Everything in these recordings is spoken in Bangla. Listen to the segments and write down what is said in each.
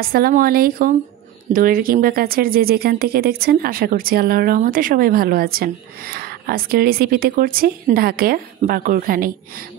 আসসালামু আলাইকুম। দূরের কিংবা কাছের যে যেখান থেকে দেখছেন, আশা করছি আল্লাহর রহমতে সবাই ভালো আছেন। আজকের রেসিপিতে করছি ঢাকায়া বাকরখানি।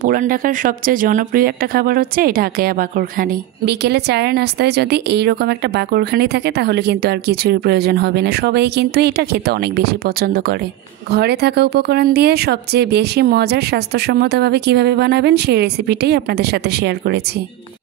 পুরান ঢাকার সবচেয়ে জনপ্রিয় একটা খাবার হচ্ছে এই ঢাকায়া বাকরখানি। বিকেলে চায়ের নাস্তায় যদি এইরকম একটা বাকরখানি থাকে তাহলে কিন্তু আর কিছুর প্রয়োজন হবে না। সবাই কিন্তু এটা খেতে অনেক বেশি পছন্দ করে। ঘরে থাকা উপকরণ দিয়ে সবচেয়ে বেশি মজার স্বাস্থ্যসম্মতভাবে কিভাবে বানাবেন সেই রেসিপিটাই আপনাদের সাথে শেয়ার করেছি।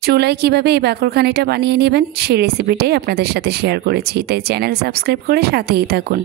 চুলায় কিভাবে এই বাকরখানিটা বানিয়ে নেবেন সেই রেসিপিটাই আপনাদের সাথে শেয়ার করেছি, তাই চ্যানেল সাবস্ক্রাইব করে সাথেই থাকুন।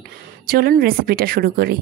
চলুন রেসিপিটা শুরু করি।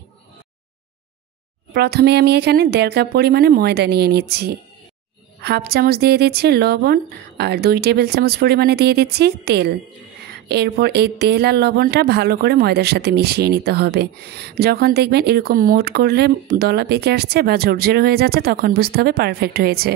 প্রথমে আমি এখানে 1.5 কাপ পরিমাণে ময়দা নিয়ে নিচ্ছি। হাফ চামচ দিয়ে দিচ্ছি লবণ আর 2 টেবিল চামচ পরিমাণে দিয়ে দিচ্ছি তেল। এরপর এই তেল আর লবণটা ভালো করে ময়দার সাথে মিশিয়ে নিতে হবে। যখন দেখবেন এরকম মোট করলে দলা পেকে আসছে বা ঝরঝরে হয়ে যাচ্ছে, তখন বুঝতে হবে পারফেক্ট হয়েছে।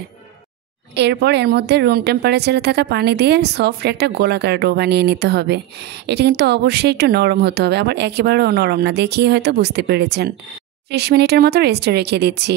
এরপর এর মধ্যে রুম টেম্পারেচারে থাকা পানি দিয়ে সফট একটা গোলাকার ডো বানিয়ে নিতে হবে। এটা কিন্তু অবশ্যই একটু নরম হতে হবে, আবার একেবারেও নরম না, দেখিয়ে হয়তো বুঝতে পেরেছেন। 30 মিনিটের মতো রেস্টে রেখে দিচ্ছি।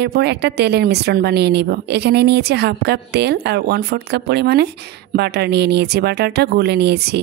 এরপর একটা তেলের মিশ্রণ বানিয়ে নিব। এখানে নিয়েছি হাফ কাপ তেল আর 1/4 কাপ পরিমাণে বাটার নিয়ে নিয়েছি। বাটারটা গুলে নিয়েছি।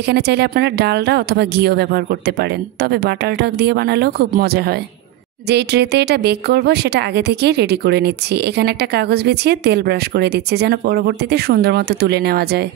এখানে চাইলে আপনারা ডালডা অথবা ঘিও ব্যবহার করতে পারেন, তবে বাটারটা দিয়ে বানালেও খুব মজা হয়। যেই ট্রেতে এটা বেক করব সেটা আগে থেকেই রেডি করে নিচ্ছি। এখানে একটা কাগজ বিছিয়ে তেল ব্রাশ করে দিচ্ছি যেন পরবর্তীতে সুন্দর মতো তুলে নেওয়া যায়।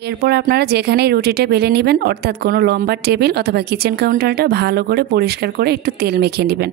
এরপর আপনারা যেখানেই রুটিটা বেলে নেবেন, অর্থাৎ কোনো লম্বা টেবিল অথবা কিচেন কাউন্টারটা ভালো করে পরিষ্কার করে একটু তেল মেখে নেবেন।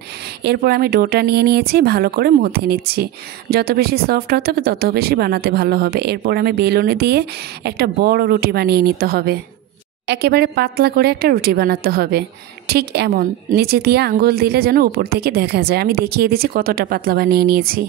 এরপর আমি ডোটা নিয়ে নিয়েছি, ভালো করে মথে নিচ্ছি। যত বেশি সফট হতে হবে তত বেশি বানাতে ভালো হবে। এরপর আমি বেলুনি দিয়ে একটা বড় রুটি বানিয়ে নিতে হবে। একেবারে পাতলা করে একটা রুটি বানাতে হবে, ঠিক এমন নিচে দিয়ে আঙ্গুল দিলে যেন উপর থেকে দেখা যায়। আমি দেখিয়ে দিচ্ছি কতটা পাতলা বানিয়ে নিয়েছি।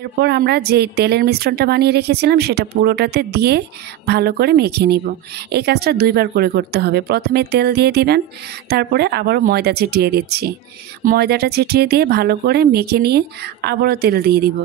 এরপর আমরা যে তেলের মিশ্রণটা বানিয়ে রেখেছিলাম সেটা পুরোটাতে দিয়ে ভালো করে মেখে নিব। এই কাজটা 2 বার করে করতে হবে। প্রথমে তেল দিয়ে দিবেন, তারপরে আবারও ময়দা ছিটিয়ে দিচ্ছি। ময়দাটা ছিটিয়ে দিয়ে ভালো করে মেখে নিয়ে আবারও তেল দিয়ে দিব।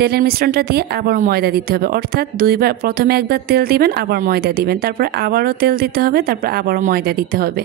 তেলের মিশ্রণটা দিয়ে আবারও ময়দা দিতে হবে, অর্থাৎ 2 বার। প্রথমে একবার তেল দিবেন, আবার ময়দা দিবেন, তারপরে আবারও তেল দিতে হবে, তারপরে আবারও ময়দা দিতে হবে।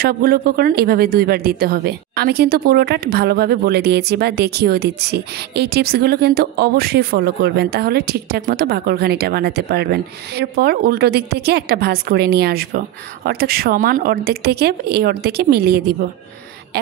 সবগুলো উপকরণ এভাবে 2 বার দিতে হবে। আমি কিন্তু পুরোটা ভালোভাবে বলে দিয়েছি বা দেখিয়েও দিচ্ছি। এই টিপসগুলো কিন্তু অবশ্যই ফলো করবেন, তাহলে ঠিকঠাক মতো বাকরখানিটা বানাতে পারবেন। এরপর উল্টো দিক থেকে একটা ভাঁজ করে নিয়ে আসবো, অর্থাৎ সমান অর্ধেক থেকে এই অর্ধেকে মিলিয়ে দিব।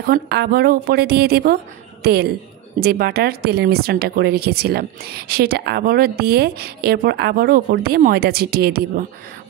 এখন আবারও উপরে দিয়ে দিব তেল, যে বাটার তেলের মিশ্রণটা করে রেখেছিলাম সেটা আবারও দিয়ে, এরপর আবারও উপর দিয়ে ময়দা ছিটিয়ে দিব।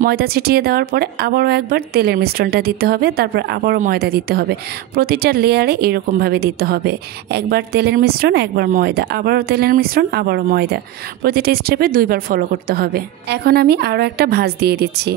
ময়দা ছিটিয়ে দেওয়ার পরে আবারও একবার তেলের মিশ্রণটা দিতে হবে, তারপর আবারও ময়দা দিতে হবে। প্রতিটা লেয়ারে এরকমভাবে দিতে হবে। একবার তেলের মিশ্রণ, একবার ময়দা, আবারও তেলের মিশ্রণ, আবারও ময়দা। প্রতিটা স্টেপে 2 বার ফলো করতে হবে। এখন আমি আরও একটা ভাঁজ দিয়ে দিচ্ছি।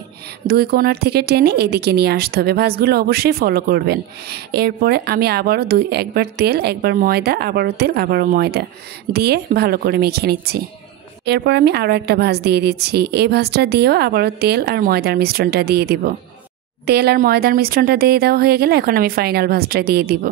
2 কোণার থেকে টেনে এদিকে নিয়ে আসতে হবে। ভাঁজগুলো অবশ্যই ফলো করবেন। এরপরে আমি আবারও একবার তেল, একবার ময়দা, আবারও তেল, আবারও ময়দা দিয়ে ভালো করে মেখে নিচ্ছি। এরপর আমি আরও একটা ভাঁজ দিয়ে দিচ্ছি। এই ভাঁজটা দিয়েও আবারও তেল আর ময়দার মিশ্রণটা দিয়ে দিব। তেল আর ময়দার মিশ্রণটা দিয়ে দেওয়া হয়ে গেলে এখন আমি ফাইনাল ভাঁজটা দিয়ে দিব।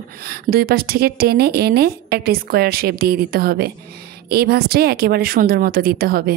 2 পাশ থেকে টেনে এনে একটা স্কোয়ার শেপ দিয়ে দিতে হবে। এই ভাঁজটাই একেবারে সুন্দর মতো দিতে হবে।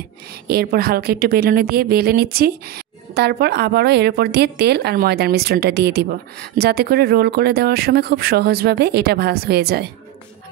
এরপর হালকা একটু বেলুনি দিয়ে বেলে নিচ্ছি। তারপর আবারও এর উপর দিয়ে তেল আর ময়দার মিশ্রণটা দিয়ে দিব, যাতে করে রোল করে দেওয়ার সময় খুব সহজভাবে এটা ভাঁজ হয়ে যায়।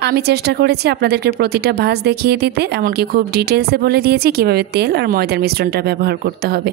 আমি চেষ্টা করেছি আপনাদেরকে প্রতিটা ভাঁজ দেখিয়ে দিতে, এমনকি খুব ডিটেলসে বলে দিয়েছি কিভাবে তেল আর ময়দার মিশ্রণটা ব্যবহার করতে হবে।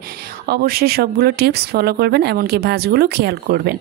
অবশ্যই সবগুলো টিপস ফলো করবেন, এমনকি ভাঁজগুলো খেয়াল করবেন।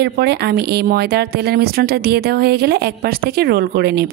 এরপরে আমি এই ময়দা আর তেলের মিশ্রণটা দিয়ে দেওয়া হয়ে গেলে এক পাশ থেকে রোল করে নেব,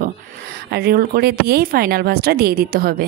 আর রোল করে দিয়েই ফাইনাল ভাঁজটা দিয়ে দিতে হবে।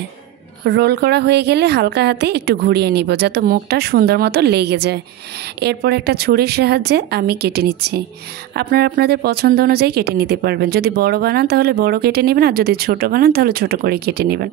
রোল করা হয়ে গেলে হালকা হাতে একটু ঘুরিয়ে নিব যাতে মুখটা সুন্দর মতো লেগে যায়। এরপর একটা ছুরির সাহায্যে আমি কেটে নিচ্ছি। আপনারা আপনাদের পছন্দ অনুযায়ী কেটে নিতে পারবেন। যদি বড় বানান তাহলে বড় কেটে নেবেন, আর যদি ছোট বানান তাহলে ছোট করে কেটে নেবেন।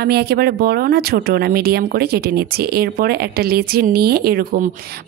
আমি একেবারে বড় না ছোট না, মিডিয়াম করে কেটে নিচ্ছি। এরপরে একটা লেচি নিয়ে এরকম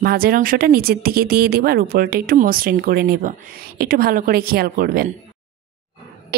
ভাজের অংশটা নিচের দিকে দিয়ে দেবো, আর উপরটা একটু মসৃণ করে নেব। একটু ভালো করে খেয়াল করবেন।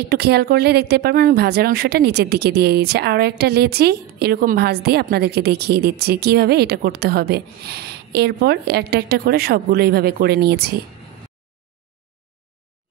একটু খেয়াল করলে দেখতে পারবেন আমি ভাজার অংশটা নিচের দিকে দিয়ে দিচ্ছি। আরও একটা লেচি এরকম ভাঁজ দিয়ে আপনাদেরকে দেখিয়ে দিচ্ছি কিভাবে এটা করতে হবে। এরপর একটা একটা করে সবগুলো এইভাবে করে নিয়েছি।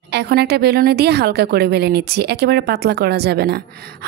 এখন একটা বেলুনি দিয়ে হালকা করে বেলে নিচ্ছি, একেবারে পাতলা করা যাবে না।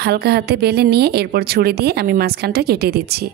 হালকা হাতে বেলে নিয়ে এরপর ছুরি দিয়ে আমি মাঝখানটা কেটে দিচ্ছি।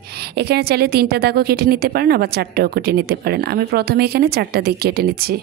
এখানে চাইলে 3টা দাগও কেটে নিতে পারেন, আবার 4টাও কেটে নিতে পারেন। আমি প্রথমে এখানে 4টা দিক কেটে নিচ্ছি।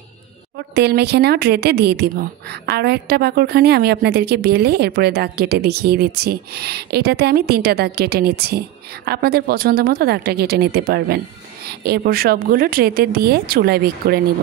তেল মেখে নেওয়া ট্রেতে দিয়ে দিব। আরও একটা বাকরখানি আমি আপনাদেরকে বেলে এরপরে দাগ কেটে দেখিয়ে দিচ্ছি। এটাতে আমি 3টা দাগ কেটে নিচ্ছি। আপনাদের পছন্দ মতো দাগটা কেটে নিতে পারবেন। এরপর সবগুলো ট্রেতে দিয়ে চুলায় বেক করে নিব।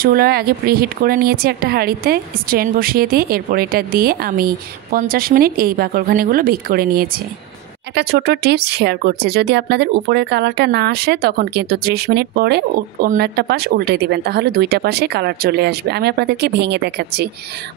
চুলার আগে প্রিহিট করে নিয়েছি একটা হাঁড়িতে, স্ট্যান্ড বসিয়ে দিয়ে এরপর এটা দিয়ে আমি 50 মিনিট এই বাকরখানিগুলো বেক করে নিয়েছি। একটা ছোট টিপস শেয়ার করছি, যদি আপনাদের উপরের কালারটা না আসে তখন কিন্তু 30 মিনিট পরে অন্য একটা পাশ উল্টে দিবেন, তাহলে দুইটা পাশে কালার চলে আসবে। আমি আপনাদেরকে ভেঙে দেখাচ্ছি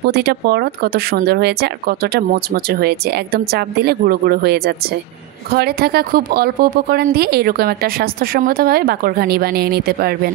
প্রতিটা পরত কত সুন্দর হয়েছে আর কতটা মোচমোচে হয়েছে, একদম চাপ দিলে গুঁড়ো গুঁড়ো হয়ে যাচ্ছে। ঘরে থাকা খুব অল্প উপকরণ দিয়ে এরকম একটা স্বাস্থ্যসম্মতভাবে বাকরখানি বানিয়ে নিতে পারবেন,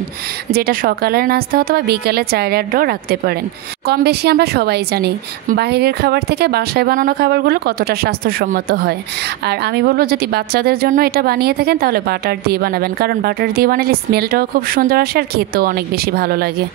যেটা সকালের নাস্তা অথবা বিকালে চায়ের আড্ডাও রাখতে পারেন। কম বেশি আমরা সবাই জানি বাইরের খাবার থেকে বাসায় বানানো খাবারগুলো কতটা স্বাস্থ্যসম্মত হয়। আর আমি বলবো যদি বাচ্চাদের জন্য এটা বানিয়ে থাকেন তাহলে বাটার দিয়ে বানাবেন, কারণ বাটার দিয়ে বানালে স্মেলটাও খুব সুন্দর আসে আর খেতেও অনেক বেশি ভালো লাগে।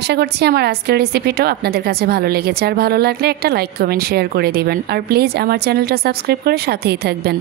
আশা করছি আমার আজকের রেসিপিটাও আপনাদের কাছে ভালো লেগেছে, আর ভালো লাগলে একটা লাইক কমেন্ট শেয়ার করে দিবেন। আর প্লিজ আমার চ্যানেলটা সাবস্ক্রাইব করে সাথেই থাকবেন।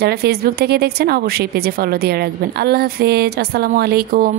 যারা ফেসবুক থেকে দেখছেন অবশ্যই পেজে ফলো দিয়ে রাখবেন। আল্লাহ হাফেজ, আসসালামু আলাইকুম।